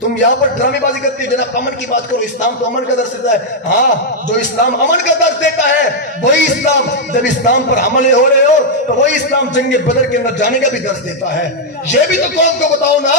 تم یہاں پر ڈرامے بازی کرتے ہو، جناب امن کی بات کرو، اسلام تو امن کا درس دیتا ہے۔ ہاں، جو اسلام امن کا درس دیتا ہے وہی اسلام، جب اسلام پر حملے ہو رہے ہو تو وہی اسلام جنگ بدر کے اندر جانے کا بھی درس دیتا ہے۔ یہ بھی تو قوم کو بتاؤ نا،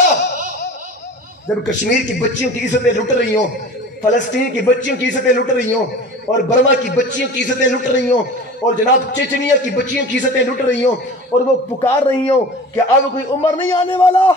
جب کشمیر کی بچیوں کی عزتیں لٹ رہی ہوں، فلسطین کی بچیوں کی عزتیں لٹ رہی ہوں، اور برما کی بچیوں کی عزتیں لٹ رہی ہوں، اور جناب چچنیا کی بچیوں کی عزتیں لٹ رہی ہوں، اور وہ پکار رہی ہوں کہ اب کوئی عمر نہیں آنے والا،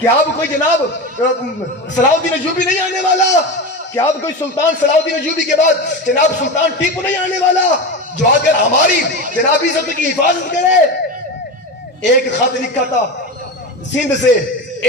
کیا اب کوئی جناب صلاح الدین ایوبی نہیں آنے والا، کیا اب کوئی سلطان صلاح الدین ایوبی کے بعد جناب سلطان ٹیپو نہیں آنے والا جو اگر ہماری جناب عزت کی حفاظت کرے۔ ایک خط لکھا تھا سندھ سے،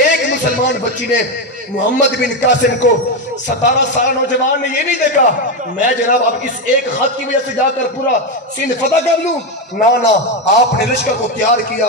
ایک مسلمان بچی نے محمد بن قاسم کو، 17 سال نوجوان نے یہ نہیں دیکھا میں جناب اب اس ایک خط کی وجہ سے جا کر پورا سندھ فتح کر لوں، نہ آپ نے لشکر کو تیار کیا،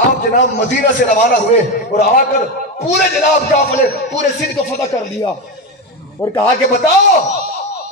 آپ جناب مدینہ سے روانہ ہوئے اور آ کر پورے جناب قافلے پورے سندھ کو فتح کر لیا، اور کہا کہ بتاؤ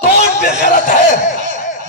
کون بے غیرت ہے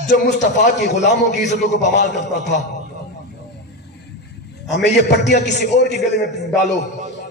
جو مصطفیٰ کی غلاموں کی عزتوں کو پامال کرتا تھا۔ ہمیں یہ پٹیاں کسی اور کے گلے میں ڈالو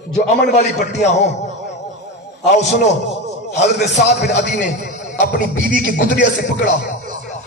جو امن والی پٹیاں ہوں۔ آؤ سنو، حضرت سعد بن عدی نے اپنی بیوی کی گدڑیاں سے پکڑا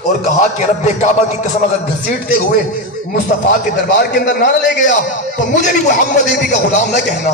اور کہا کہ رب کعبہ کی قسم اگر گھسیٹتے ہوئے مصطفیٰ کے دربار کے اندر نہ لے گیا تو مجھے بھی محمد ایبی کا غلام نہ کہنا۔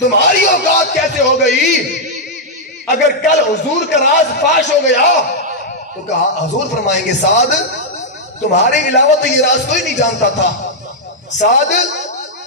تمہاری اوقات کیسے ہو گئی؟ اگر کل حضور کا راز فاش ہو گیا تو کہا حضور فرمائیں گے سعد تمہارے علاوہ تو یہ راز کوئی نہیں جانتا تھا، سعد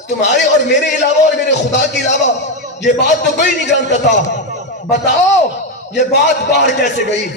تمہارے اور میرے علاوہ اور میرے خدا کے علاوہ یہ بات تو کوئی نہیں جانتا تھا، بتاؤ یہ بات باہر کیسے گئی؟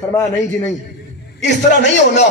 فرمایا نہیں جی نہیں، اس طرح نہیں ہونا،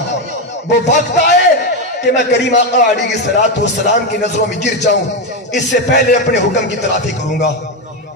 وہ وقت آئے کہ میں کریم آقا علیہ السلام کی نظروں میں گر جاؤں، اس سے پہلے اپنے حکم کی تلافی کروں گا۔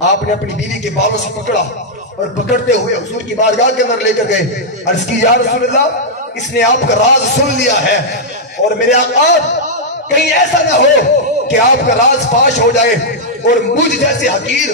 آپ نے اپنی بیوی کے بالوں سے پکڑا اور پکڑتے ہوئے حضور کی بارگاہ کے اندر لے کر گئے، عرض کی یا رسول اللہ اس نے آپ کا راز سن لیا ہے، اور میرے آقا کہیں ایسا نہ ہو کہ آپ کا راز فاش ہو جائے اور مجھ جیسے حقیر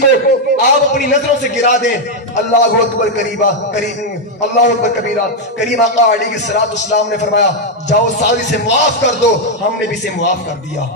کو آپ اپنی نظروں سے گرا دیں۔ اللہ اکبر اللہ اکبر کبیرہ۔ کریم آقا علیہ السلام نے فرمایا جاؤ سعد سے معاف کر دو، ہم نے بھی اسے معاف کر دیا۔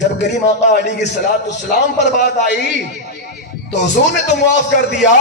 جب کریم آقا علیہ السلام پر بات آئی تو حضور نے تو معاف کر دیا،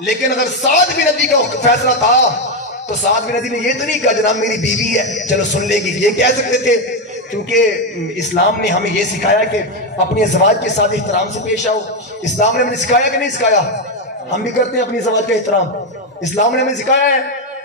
لیکن اگر سعد بن عدی کا فیصلہ تھا تو سعد بن عدی نے یہ تو نہیں کہا جناب میری بیوی ہے چلو سن لے گی، یہ کہہ سکتے تھے، کیونکہ اسلام نے ہمیں یہ سکھایا کہ اپنی ازواج کے ساتھ احترام سے پیش آؤ۔ اسلام نے ہمیں سکھایا کہ نہیں سکھایا؟ ہم بھی کرتے ہیں اپنی ازواج کا احترام، اسلام نے ہمیں سکھایا ہے،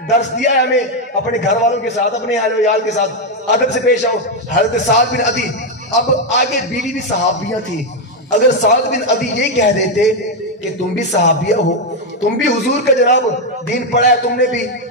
درس دیا ہے ہمیں اپنے گھر والوں کے ساتھ اپنے اہل و عیال کے ساتھ ادب سے پیش آؤ۔ حضرت سعد بن عدی، اب آگے بیوی بھی صحابیہ تھی، اگر سعد بن عدی یہ کہہ دیتے کہ تم بھی صحابیہ ہو، تم بھی حضور کا جناب دین پڑھا ہے،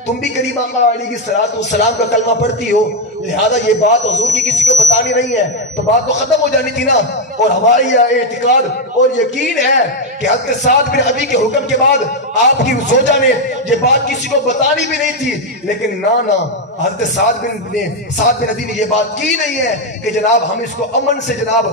تم بھی کریم آقا علیہ السلام کا کلمہ پڑھتی ہو، لہذا یہ بات حضور کی کسی کو بتانی نہیں ہے، تو بات تو ختم ہو جانی تھی نا۔ اور ہماری یہ اعتقاد اور یقین ہے کہ حضرت سعد بن عدی کے حکم کے بعد آپ کی زوجہ نے یہ بات کسی کو بتانی بھی نہیں تھی، لیکن نہ حضرت سعد بن عدی نے یہ بات کی نہیں ہے کہ جناب ہم اس کو امن سے جناب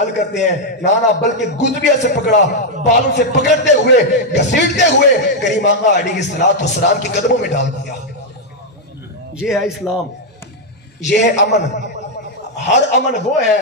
حل کرتے ہیں، نہ بلکہ گدڑیاں سے پکڑا، بالوں سے پکڑتے ہوئے گھسیٹتے ہوئے کریم آقا علیہ السلام کے قدموں میں ڈال دیا۔ یہ ہے اسلام، یہ ہے امن۔ ہر امن وہ ہے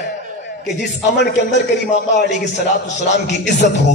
کہ جس امن کے اندر کریم آقا علیہ السلام کی عزت ہو،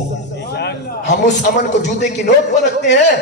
ہم اس امن کو جوتے کی نوک پر رکھتے ہیں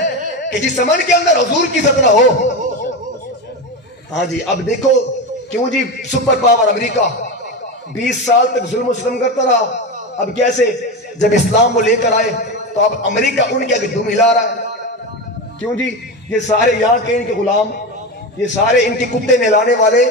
کہ جس امن کے اندر حضور کی عزت نہ ہو۔ ہاں جی، اب دیکھو کیوں جی سپر پاور امریکہ 20 سال تک ظلم و ستم کرتا رہا، اب کیسے جب اسلام وہ لے کر آئے تو اب امریکہ ان کے آگے دم ہلا رہا ہے۔ کیوں جی؟ یہ سارے یہاں کے ان کے غلام، یہ سارے ان کے کتے نہلانے والے،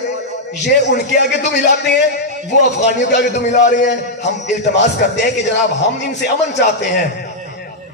یہ ان کے آگے دم ہلاتے ہیں، وہ افغانیوں کے آگے دم ہلا رہے ہیں۔ ہم التماس کرتے ہیں کہ جناب ہم ان سے امن چاہتے ہیں،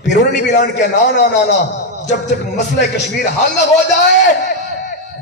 پھر انہوں نے بھی اعلان کیا نا جب تک مسئلہ کشمیر حل نہ ہو جائے،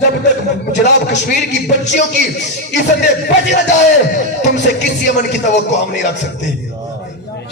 جب تک جناب کشمیر کی بچیوں کی عزتیں بچ نہ جائے، تم سے کسی امن کی توقع ہم نہیں رکھ سکتے۔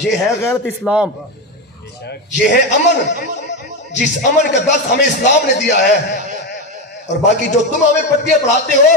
یہ ہے غیرت اسلام، یہ ہے امن، جس امن کا درس ہمیں اسلام نے دیا ہے۔ اور باقی جو تم ہمیں پٹیاں پڑھاتے ہو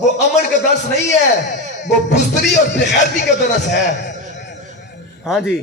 وہ امن کا درس نہیں ہے، وہ بزدلی اور بے غیرتی کا درس ہے۔ ہاں جی،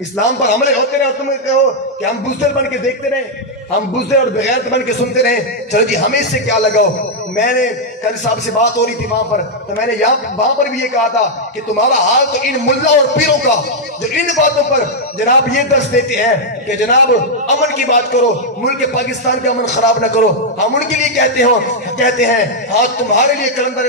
اسلام پر حملے ہوتے رہے اور تم کہو کہ ہم بزدل بن کے دیکھتے رہے۔ ہم بزدل اور بغیرت بن کے سنتے رہے، چلو جی ہمیں اس سے کیا لگاؤ۔ میں نے قاری صاحب سے بات ہو رہی تھی وہاں پر، تو میں نے وہاں پر بھی یہ کہا تھا کہ تمہارا حال تو ان ملا اور پیروں کا جو ان باتوں پر جناب یہ درس دیتے ہیں کہ جناب امن کی بات کرو، ملک پاکستان کا امن خراب نہ کرو، ہم ان کے لیے کہتے ہیں ہاں تمہارے لیے کلندر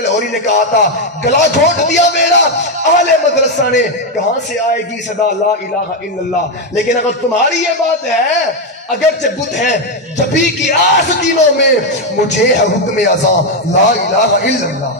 لاہوری نے کہا تھا گلا گھونٹ دیا میرا اہل مدرسہ نے، کہاں سے آئے گی صدا لا الہ الا اللہ۔ لیکن اگر تمہاری یہ بات ہے اگرچہ بت ہے جبھی کی آستینوں میں مجھے ہے حکم ازاں لا الہ الا اللہ،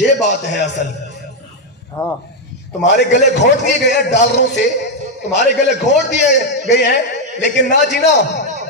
یہ بات ہے اصل۔ ہاں تمہارے گلے گھونٹ دیے گئے ہیں ڈالروں سے، تمہارے گلے گھونٹ دیے گئے ہیں، لیکن نہ جینا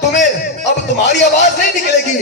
تمہیں اب تمہاری آواز نہیں نکلے گی،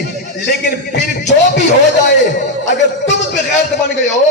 لیکن پھر جو بھی ہو جائے اگر تم بغیرت بن گئے ہو،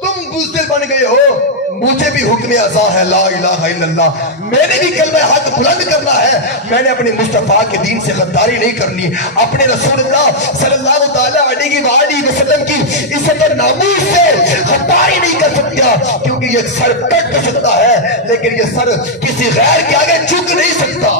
تم بزدل بن گئے ہو، مجھے بھی حکم ازاں ہے لا الہ الا اللہ، میں نے بھی کلمہ حق بلند کرنا ہے، میں نے اپنے مصطفیٰ کے دین سے غداری نہیں کرنی، اپنے رسول اللہ صلی اللہ تعالیٰ علیہ وسلم کی عزت اور ناموس سے غداری نہیں کر سکتا، کیونکہ یہ سر کٹ سکتا ہے لیکن یہ سر کسی غیر کے آگے جھک نہیں سکتا۔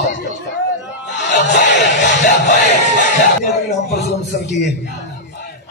ہم پر ظلم سمجھیے،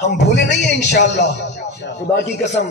ہم بھولے نہیں ہیں انشاءاللہ، خدا کی قسم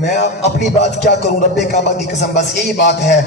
میں اپنی بات کیا کروں، رب کعبہ کی قسم بس یہی بات ہے،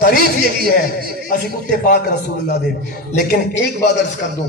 تعریف یہی ہے اسی کتے پاک رسول اللہ دے۔ لیکن ایک بات عرض کر دوں،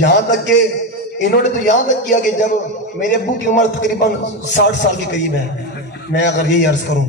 یہاں تک کہ انہوں نے تو یہاں تک کیا کہ جب میرے ابو کی عمر تقریباً 60 سال کے قریب ہے، میں اگر یہی عرض کروں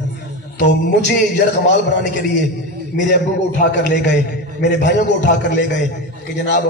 تو مجھے یرغمال بنانے کے لیے میرے ابو کو اٹھا کر لے گئے، میرے بھائیوں کو اٹھا کر لے گئے کہ جناب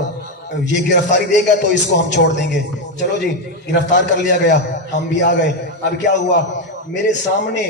یہ گرفتاری دے گا تو اس کو ہم چھوڑ دیں گے، چلو جی گرفتار کر لیا گیا، ہم بھی آ گئے۔ اب کیا ہوا، میرے سامنے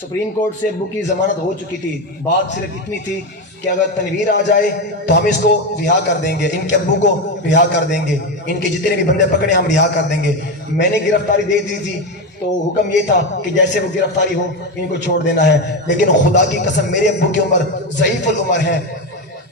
سپریم کورٹ سے ابو کی ضمانت ہو چکی تھی، بات صرف اتنی تھی کہ اگر تنویر آ جائے تو ہم اس کو رہا کر دیں گے، ان کے ابو کو رہا کر دیں گے، ان کے جتنے بھی بندے پکڑے ہم رہا کر دیں گے۔ میں نے گرفتاری دے دی تھی تو حکم یہ تھا کہ جیسے وہ گرفتاری ہو ان کو چھوڑ دینا ہے، لیکن خدا کی قسم میرے ابو کی عمر ضعیف العمر ہے،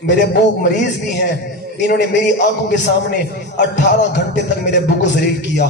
میرے ابو مریض بھی ہیں، انہوں نے میری آنکھوں کے سامنے 18 گھنٹے تک میرے ابو کو ذلیل کیا،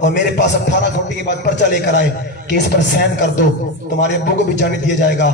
اور میرے پاس 18 گھنٹے کے بعد پرچہ لے کر آئے کہ اس پر سائن کر دو، تمہارے ابو کو بھی جانے دیا جائے گا،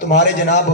تمہارے جناب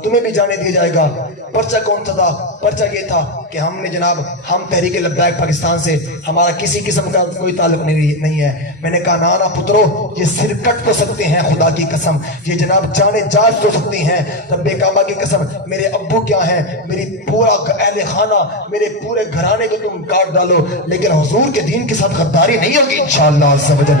تمہیں بھی جانے دیا جائے گا۔ پرچہ کون سا تھا؟ پرچہ یہ تھا کہ ہم نے جناب ہم تحریک لبیک پاکستان سے ہمارا کسی قسم کا کوئی تعلق نہیں ہے۔ میں نے کہا نانا پترو یہ سر کٹ تو سکتے ہیں خدا کی قسم، یہ جناب جانے جاج تو سکتی ہیں، رب کعبہ کی قسم میرے ابو کیا ہیں، میری پورا اہل خانہ میرے پورے گھرانے کو تم کاٹ ڈالو، لیکن حضور کے دین کے ساتھ غداری نہیں ہوگی انشاءاللہ عز و جل۔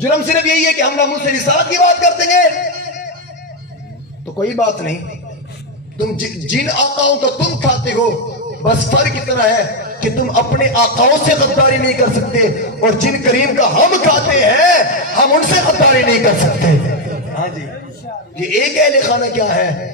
جرم صرف یہی ہے کہ ہم ناموس سے رسالت کی بات کرتے ہیں تو کوئی بات نہیں، تم جن آقاؤں کا تم کھاتے ہو بس فرق اتنا ہے کہ تم اپنے آقاؤں سے غداری نہیں کر سکتے، اور جن کریم کا ہم کھاتے ہیں ہم ان سے غداری نہیں کر سکتے۔ ہاں جی یہ ایک اہل خانہ کیا ہے،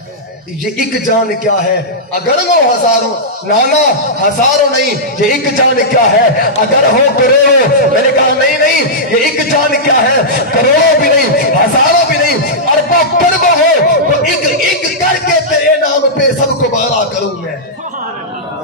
یہ ایک جان کیا ہے، اگر وہ ہزاروں، نانا ہزاروں نہیں، یہ ایک جان کیا ہے، اگر ہو کروڑوں، میں نے کہا نہیں نہیں یہ ایک جان کیا ہے، کروڑوں بھی نہیں، ہزاروں بھی نہیں، اربوں کربوں ہو تو ایک کر کے تیرے نام پہ سب کو بارا کروں میں۔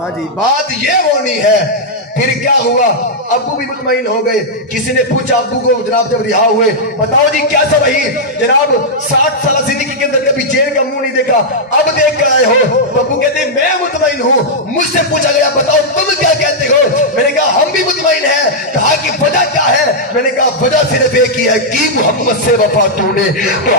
ہاں جی بات یہ ہونی ہے۔ پھر کیا ہوا، ابو بھی مطمئن ہو گئے، کسی نے پوچھا ابو کو جناب جب رہا ہوئے بتاؤ جی کیا سب وہی جناب 60 سالہ زندگی کے اندر کبھی جیل کا منہ نہیں دیکھا، اب دیکھ کر آئے ہو؟ تو ابو کہتے ہیں میں مطمئن ہوں۔ مجھ سے پوچھا گیا بتاؤ تم کیا کہتے ہو؟ میں نے کہا ہم بھی مطمئن ہیں۔ کہا کہ وجہ کیا ہے؟ میں نے کہا وجہ صرف ایک ہی ہے، کی محمد سے وفا تو نے تو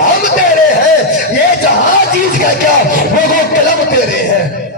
ہم تیرے ہیں، یہ جہاں چیز کا کیا وہ قلم تیرے ہیں۔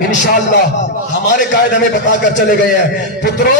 انشاءاللہ ہمارے قائد ہمیں بتا کر چلے گئے ہیں پترو،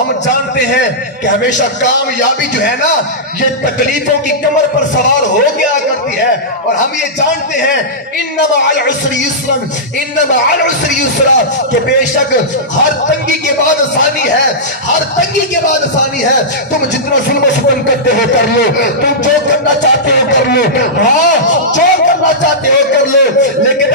ہم جانتے ہیں کہ ہمیشہ کامیابی جو ہے نا یہ تکلیفوں کی کمر پر سوار ہو گیا کرتی ہے، اور ہم یہ جانتے ہیں انما العسر یسرا، انما العسر یسرا کہ بے شک ہر تنگی کے بعد آسانی ہے، ہر تنگی کے بعد آسانی ہے۔ تم جتنا ظلم و ستم کرتے ہو کر لو، تم جو کرنا چاہتے ہو کر لو، ہاں جو کرنا چاہتے ہو کر لو، لیکن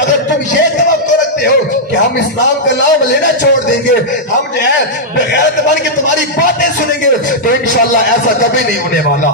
اگر تم یہ توقع رکھتے ہو کہ ہم اسلام کا نام لینا چھوڑ دیں گے، ہم جو ہے بغیرت بن کے تمہاری باتیں سنیں گے، تو انشاءاللہ ایسا کبھی نہیں ہونے والا۔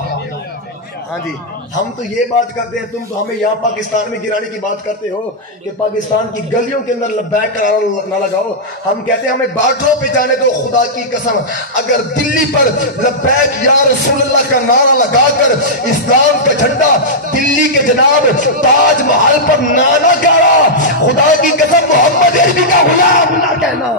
ہاں جی، ہم تو یہ بات کرتے ہیں، تم تو ہمیں یہاں پاکستان میں گرانے کی بات کرتے ہو کہ پاکستان کی گلیوں کے اندر لبیک کا نہ لگاؤ. ہم کہتے ہیں ہمیں بارڈروں پہ جانے دو. خدا کی قسم اگر دلی پر لبیک یا رسول اللہ کا نعرہ لگا کر اسلام کا جھنڈا دلی کے جناب تاج محل پر نہ گاڑا، خدا کی قسم محمد عربی کا غلام نہ کہنا.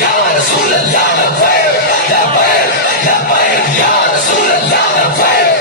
یا رسول اللہ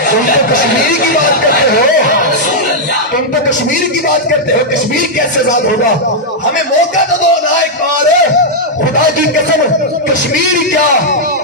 تم تو کشمیر کی بات کرتے ہو، تم تو کشمیر کی بات کرتے ہو. کشمیر کیسے آزاد ہوگا؟ ہمیں موقع تو دو نا ایک بار. خدا کی قسم کشمیر کیا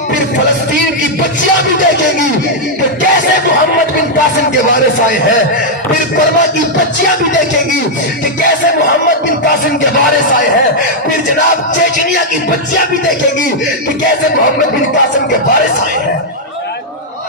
پھر فلسطین کی بچیاں بھی دیکھیں گی کہ کیسے محمد بن قاسم کے وارث آئے ہیں. پھر برما کی بچیاں بھی دیکھیں گی کہ کیسے محمد بن قاسم کے وارث آئے ہیں. پھر جناب چیچنیا کی بچیاں بھی دیکھیں گی کہ کیسے محمد بن قاسم کے وارث آئے ہیں.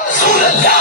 رسول اللہ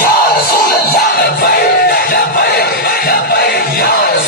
یا رسول اللہ یا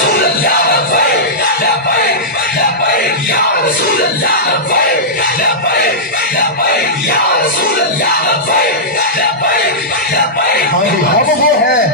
رسول اللہ یا رسول اللہ یا رسول اللہ. ہاں جی، ہم وہ ہیں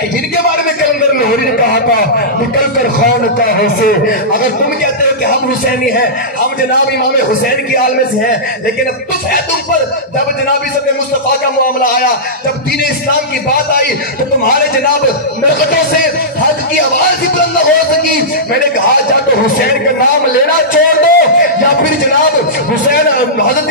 کہ جن کے بارے میں کلندر لاہوری نے کہا تھا نکل کر خانقاہوں سے. اگر تم کہتے ہو کہ ہم حسینی ہیں، ہم جناب امام حسین کی آل میں سے ہیں، لیکن اب تف ہے تم پر جب جناب صدر مصطفیٰ کا معاملہ آیا، جب دین اسلام کی بات آئی تو تمہارے جناب مرکتوں سے حق کی آواز ہی بلند نہ ہو سکی. میں نے کہا جا تو حسین کا نام لینا چھوڑ دو یا پھر جناب حسین حضرت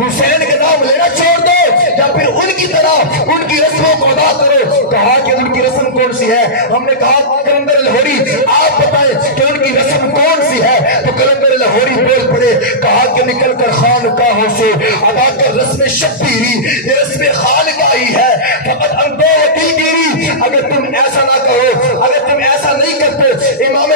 حسین کا نام لینا چھوڑ دو یا پھر ان کی طرح ان کی رسموں کو ادا کرو. کہا کہ ان کی رسم کون سی ہے؟ ہم نے کہا کلندر لاہوری آپ بتائیں کہ ان کی رسم کون سی ہے؟ تو کلندر لاہوری بول پڑے، کہا کہ نکل کر خانقاہوں سے ادا کر رسم شبیری، یہ رسم خانقاہی ہے. فقط اندو دلگیری. اگر تم ایسا نہ کہو، اگر تم ایسا نہیں کرتے، امام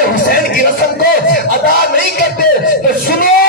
حسین کی رسم کو ادا نہیں کرتے، تو سنو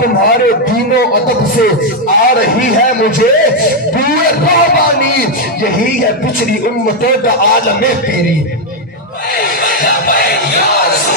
تمہارے دین و ادب سے آ رہی ہے مجھے بوئے رہبانی، یہی ہے پچھلی امتوں کا عالم پیری.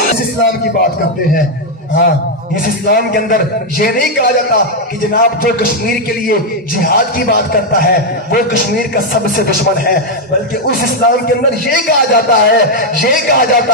اس اسلام کی بات کرتے ہیں. ہاں، اس اسلام کے اندر یہ نہیں کہا جاتا کہ جناب جو کشمیر کے لیے جہاد کی بات کرتا ہے وہ کشمیر کا سب سے دشمن ہے، بلکہ اس اسلام کے اندر یہ کہا جاتا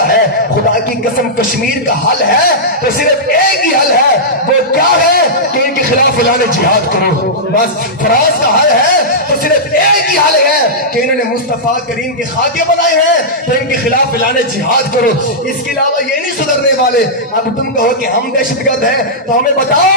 ہے خدا کی قسم کشمیر کا حل ہے تو صرف ایک ہی حل ہے. وہ کیا ہے کہ ان کے خلاف اعلان جہاد کرو. بس فراز کا حل ہے تو صرف ایک ہی حل ہے کہ انہوں نے مصطفیٰ کریم کے خاکے بنائے ہیں تو ان کے خلاف اعلان جہاد کرو. اس کے علاوہ یہ نہیں سدھرنے والے. اب تم کہو کہ ہم دہشت گرد ہیں تو ہمیں بتاؤ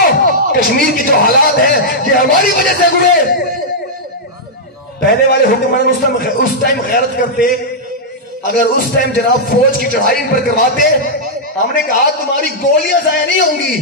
کشمیر کی جو حالات ہیں یہ ہماری وجہ سے گزرے. پہلے والے حکمران اس ٹائم غیرت کرتے، اگر اس ٹائم جناب فوج کی چڑھائی پر کرواتے، ہم نے کہا تمہاری گولیاں ضائع نہیں ہوں گی،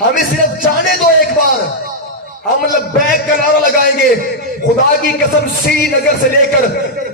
ہمیں صرف جانے دو ایک بار، ہم لبیک کا نعرہ لگائیں گے. خدا کی قسم سری نگر سے لے کر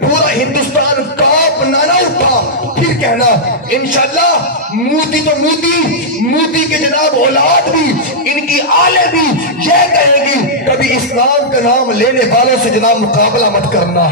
پورا ہندوستان کاپ نانا اٹھا. پھر کہنا انشاءاللہ مودی تو مودی کے جناب اولاد بھی ان کی آلے بھی یہ کہیں گی کبھی اسلام کا نام لینے والوں سے جناب مقابلہ مت کرنا.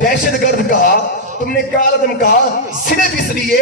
دہشت گرد کہا، تم نے کالعدم کہا، صرف اس لیے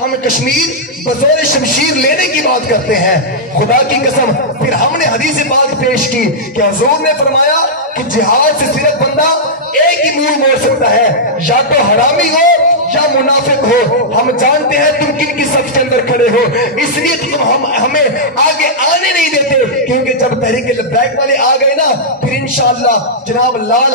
ہم کشمیر بزور شمشیر لینے کی بات کرتے ہیں. خدا کی قسم پھر ہم نے حدیث پاک پیش کی کہ حضور نے فرمایا کہ جہاد سے صرف بندہ ایک ہی منہ موڑ سکتا ہے، یا تو حرامی ہو یا منافق ہو. ہم جانتے ہیں تم کن کی صف کے اندر کھڑے ہو، اس لیے تم ہمیں آگے آنے نہیں دیتے، کیونکہ جب تحریک لبیک والے آ گئے نا پھر انشاءاللہ جناب لال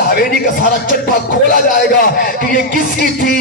حویلی کا سارا چٹا کھولا جائے گا کہ یہ کس کی تھی،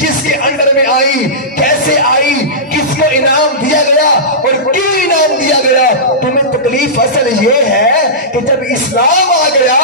کس کے انڈر میں آئی، کیسے آئی، کس کو انعام دیا گیا اور کیوں انعام دیا گیا. تمہیں تکلیف اصل یہ ہے کہ جب اسلام آ گیا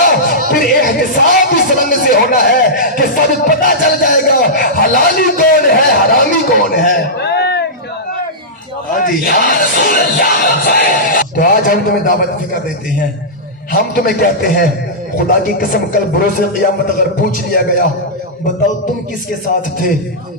پھر احتساب اس رنگ سے ہونا ہے کہ سب پتہ چل جائے گا حلالی کون ہے حرامی کون ہے. تو آج ہم تمہیں دعوت فکر دیتے ہیں، ہم تمہیں کہتے ہیں خدا کی قسم کل بروز قیامت اگر پوچھ لیا گیا بتاؤ تم کس کے ساتھ تھے،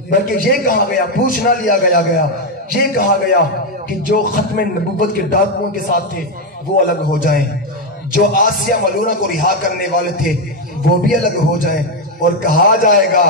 بلکہ یہ کہا گیا، پوچھ نہ لیا گیا، یہ کہا گیا کہ جو ختم نبوت کے ڈاکوؤں کے ساتھ تھے وہ الگ ہو جائیں، جو آسیہ ملونہ کو رہا کرنے والے تھے وہ بھی الگ ہو جائیں، اور کہا جائے گا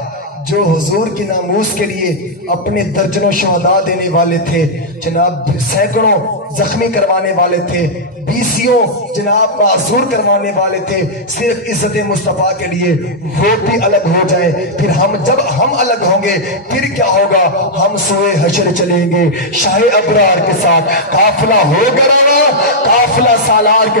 جو حضور کی ناموس کے لیے اپنے درجنوں شہداء دینے والے تھے جناب، سینکڑوں زخمی کروانے والے تھے، بیسیوں جناب معذور کروانے والے تھے صرف عزت مصطفیٰ کے لیے، وہ بھی الگ ہو جائے، پھر جب ہم الگ ہوں گے پھر کیا ہوگا؟ ہم سوئے حشر چلیں گے شاہ ابرار کے ساتھ، قافلہ ہوگا روانہ، قافلہ سالار کے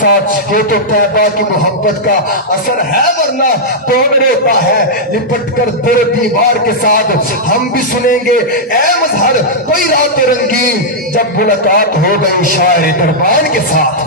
ساتھ۔ یہ تو طیبہ کی محبت کا اثر ہے، ورنہ کون روتا ہے لپٹ کر در دیوار کے ساتھ؟ ہم بھی سنیں گے اے مظہر کوئی رات رنگین جب ملاقات ہو گئی شاعر دربان کے ساتھ۔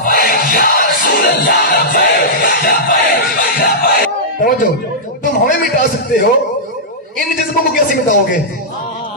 تم ہمیں مٹا سکتے ہو، ان جذبوں کو کیسے مٹاؤ گے؟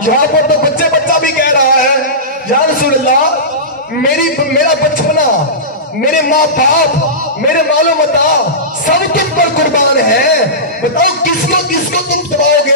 یہاں پر تو بچہ بھی کہہ رہا ہے یا رسول اللہ میرا بچپنا، میرے ماں باپ، میرے مال و متاع سب تم پر قربان ہے، بتاؤ کس کو تم دباؤ گے؟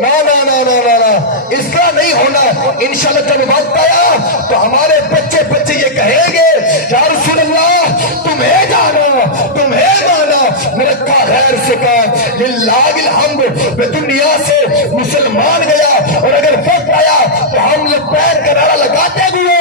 نا نا نا نا نا نا، اس طرح نہیں ہونا۔ انشاءاللہ جب وقت آیا تو ہمارے بچے یہ کہیں گے یا رسول اللہ تمہیں جانا، تمہیں مانا، میں رکھا غیر سے کام، للہ الحمد میں دنیا سے مسلمان گیا، اور اگر وقت آیا تو ہم لبیک کا نعرہ لگاتے ہوئے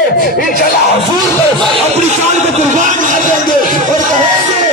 انشاءاللہ حضور کو اپنی جان پہ قربان کر دیں گے اور کہیں گے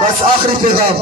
بس آخری پیغام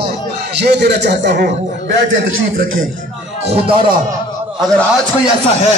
یہ دینا چاہتا ہوں، بیٹھے تشریف رکھیں۔ خدا را اگر آج کوئی ایسا ہے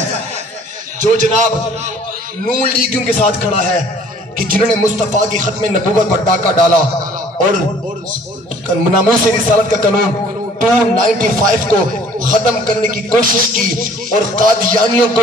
جو جناب نون لیگیوں کے ساتھ کھڑا ہے کہ جنہوں نے مصطفیٰ کی ختم نبوت پر ڈاکہ ڈالا اور ناموس رسالت کا قانون 295 کو ختم کرنے کی کوشش کی اور قادیانیوں کو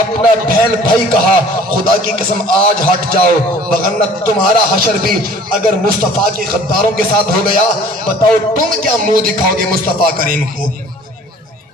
اپنا بہن بھائی کہا، خدا کی قسم آج ہٹ جاؤ، وگرنہ تمہارا حشر بھی اگر مصطفیٰ کے غداروں کے ساتھ ہو گیا، بتاؤ تم کیا منہ دکھاؤ گے مصطفیٰ کریم کو؟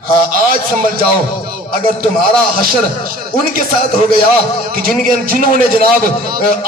ہاں آج سمجھ جاؤ، اگر تمہارا حشر ان کے ساتھ ہو گیا کہ جنہوں نے جناب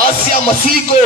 آسیہ مسیح کو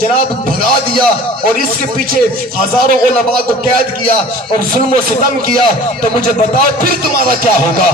جناب بھگا دیا اور اس کے پیچھے ہزاروں علماء کو قید کیا اور ظلم و ستم کیا، تو مجھے بتاؤ پھر تمہارا کیا ہوگا؟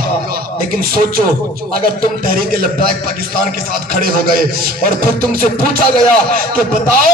لیکن سوچو اگر تم تحریک لبیک پاکستان کے ساتھ کھڑے ہو گئے اور پھر تم سے پوچھا گیا کہ بتاؤ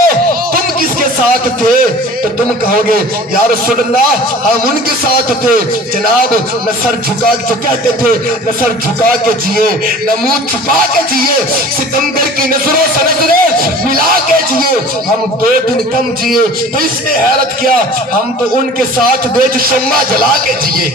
تم کس کے ساتھ تھے، تو تم کہو گے یا رسول اللہ ہم ان کے ساتھ تھے جناب، نہ سر جھکا جو کہتے تھے، نہ سر جھکا کے جیے، نہ منہ چھپا کے جیے، ستمبر کی نظروں سے نظریں ملا کے جیے، ہم 2 دن کم جیے، تو اس نے حیرت کیا ہم تو ان کے ساتھ دے جو شمع جلا کے جیے۔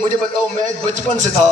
مجھے بتاؤ میں بچپن سے تھا،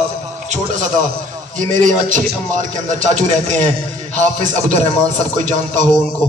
چھوٹا سا تھا، یہ میرے یہاں 6 امار کے اندر چاچو رہتے ہیں، حافظ عبد الرحمن سب کوئی جانتا ہو ان کو،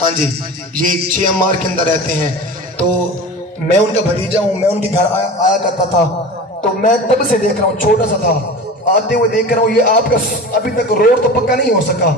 ہاں جی یہ 6 امار کے اندر رہتے ہیں، تو میں ان کا بھتیجا ہوں، میں ان کے گھر آیا کرتا تھا، تو میں تب سے دیکھ رہا ہوں، چھوٹا سا تھا، آتے ہوئے دیکھ رہا ہوں یہ آپ کا ابھی تک روڈ تو پکا نہیں ہو سکا،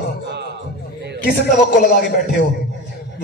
کس توقع لگا کے بیٹھے ہو؟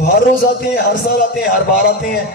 ہر روز آتے ہیں، ہر سال آتے ہیں، ہر بار آتے ہیں،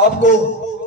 آپ کو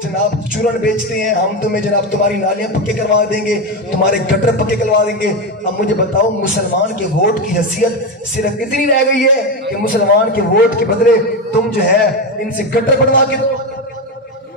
جناب چورن بیچتے ہیں، ہم تمہیں جناب تمہاری نالیاں پکے کروا دیں گے، تمہارے گٹر پکے کروا دیں گے۔ اب مجھے بتاؤ مسلمان کے ووٹ کی حیثیت صرف اتنی رہ گئی ہے کہ مسلمان کے ووٹ کے بدلے تم جو ہے ان سے گٹر بنوا کے دو؟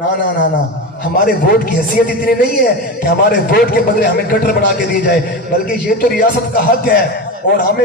نا نا نا نا، ہمارے ووٹ کی حیثیت اتنی نہیں ہے کہ ہمارے ووٹ کے بدلے ہمیں گٹر بنا کے دی جائے، بلکہ یہ تو ریاست کا حق ہے، اور ہم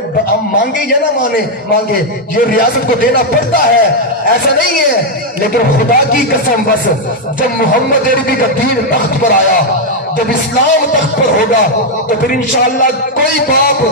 مانگے یا نہ مانگے یہ ریاست کو دینا پڑتا ہے، ایسا نہیں ہے۔ لیکن خدا کی قسم بس جب محمد عربی کا دین تخت پر آیا، جب اسلام تخت پر ہوگا، تو پھر انشاءاللہ کوئی باپ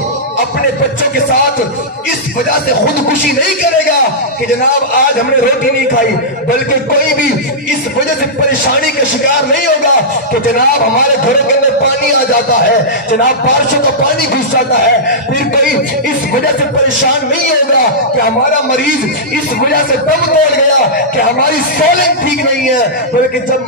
اپنے بچوں کے ساتھ اس وجہ سے خودکشی نہیں کرے گا کہ جناب آج ہم نے روٹی نہیں کھائی، بلکہ کوئی بھی اس وجہ سے پریشانی کا شکار نہیں ہوگا کہ جناب ہمارے گھروں کے اندر پانی آ جاتا ہے، جناب بارشوں کا پانی گھس جاتا ہے، پھر کوئی اس وجہ سے پریشان نہیں ہوگا کہ ہمارا مریض اس وجہ سے دم توڑ گیا کہ ہماری سولنگ ٹھیک نہیں ہے، بلکہ جب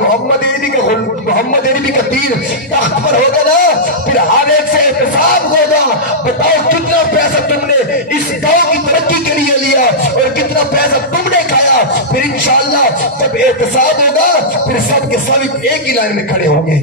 محمد عربی کا دین تخت پر ہوگا نا، پھر ہر ایک سے احتساب ہوگا، بتاؤ کتنا پیسہ تم نے اس گاؤں کی ترقی کے لیے لیا اور کتنا پیسہ تم نے کھایا، پھر انشاءاللہ جب احتساب ہوگا پھر سب کے سب ایک ہی لائن میں کھڑے ہوں گے۔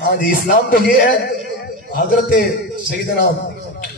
ہاں جی اسلام تو یہ ہے۔ حضرت سیدنا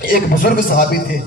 ایک بزرگ صحابی تھے،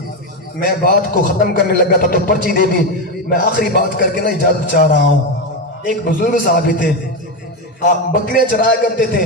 میں بات کو ختم کرنے لگا تھا تو پرچی دے دی، میں آخری بات کر کے نا اجازت چاہ رہا ہوں۔ ایک بزرگ صحابی تھے، بکریاں چرایا کرتے تھے،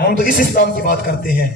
ہم تو اس اسلام کی بات کرتے ہیں.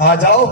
آ جاؤ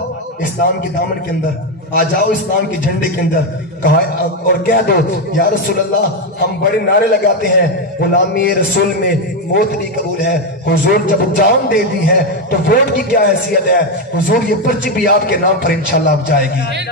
اسلام کی دامن کے اندر, آ جاؤ اسلام کے جھنڈے کے اندر, کہا اور کہہ دو یا رسول اللہ ہم بڑے نعرے لگاتے ہیں, غلامی رسول میں موت نہیں قبول ہے. حضور جب جان دے دی ہے تو ووٹ کی کیا حیثیت ہے؟ حضور یہ پرچی بھی آپ کے نام پر انشاءاللہ اب جائے گی.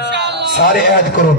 سارے عہد کرو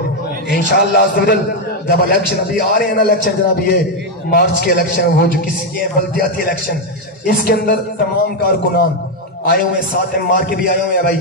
انشاءاللہ عز و جل. جب الیکشن ابھی آ رہے ہیں نا, الیکشن جناب یہ مارچ کے الیکشن, وہ جو کسی کے بلدیاتی الیکشن, اس کے اندر تمام کارکنان آئے ہوئے ہیں. 7 MR کے بھی آئے ہوئے ہیں بھائی.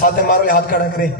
7 MR والے ہاتھ کھڑا کریں.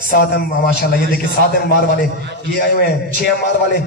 7 ماشاءاللہ یہ دیکھیں 7 MR والے یہ آئے ہوئے ہیں. 6 MR والے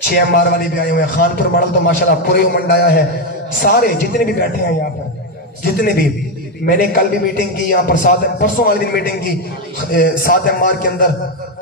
6 MR والے بھی آئے ہوئے ہیں. خانپور ماڈل تو ماشاءاللہ پورے امنڈ آیا ہے. سارے جتنے بھی بیٹھے ہیں یہاں پر, جتنے بھی, میں نے کل بھی میٹنگ کی یہاں پر, پرسوں والے دن میٹنگ کی 7 MR کے اندر.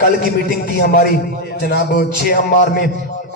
کل کی میٹنگ تھی ہماری جناب 6 MR میں.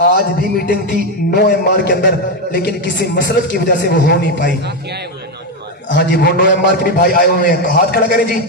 آج بھی میٹنگ تھی 9 MR کے اندر, لیکن کسی مسئلت کی وجہ سے وہ ہو نہیں پائی. ہاں جی, وہ 9 MR کے بھی بھائی آئے ہوئے ہیں. ہاتھ کھڑا کریں جی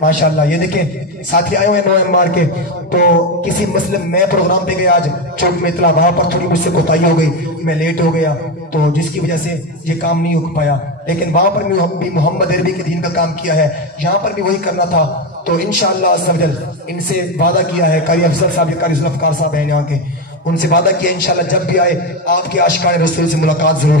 ماشاءاللہ. یہ دیکھیں ساتھی آئے ہوئے ہیں 9 MR کے. تو کسی مسئلے میں پروگرام پہ گیا آج چوک میں, اطلاع وہاں پر تھوڑی مجھ سے کوتاہی ہو گئی, میں لیٹ ہو گیا, تو جس کی وجہ سے یہ کام نہیں ہو پایا. لیکن وہاں پر بھی محمد عربی کے دین کا کام کیا ہے, یہاں پر بھی وہی کرنا تھا. تو انشاءاللہ عز و جل ان سے وعدہ کیا ہے, قاری افضل صاحب, قاری ذوالفقار صاحب ہیں یہاں کے, ان سے وعدہ کیا انشاءاللہ جب بھی آئے آپ کے عاشقان رسول سے ملاقات ضرور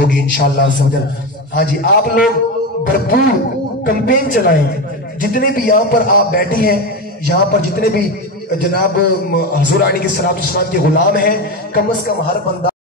ہوگی انشاءاللہ عز و جل. ہاں جی, آپ لوگ بھرپور کمپین چلائیں. جتنے بھی یہاں پر آپ بیٹھے ہیں, یہاں پر جتنے بھی جناب حضور علیہ الصلوۃ والسلام کے غلام ہیں, کم از کم ہر بندہ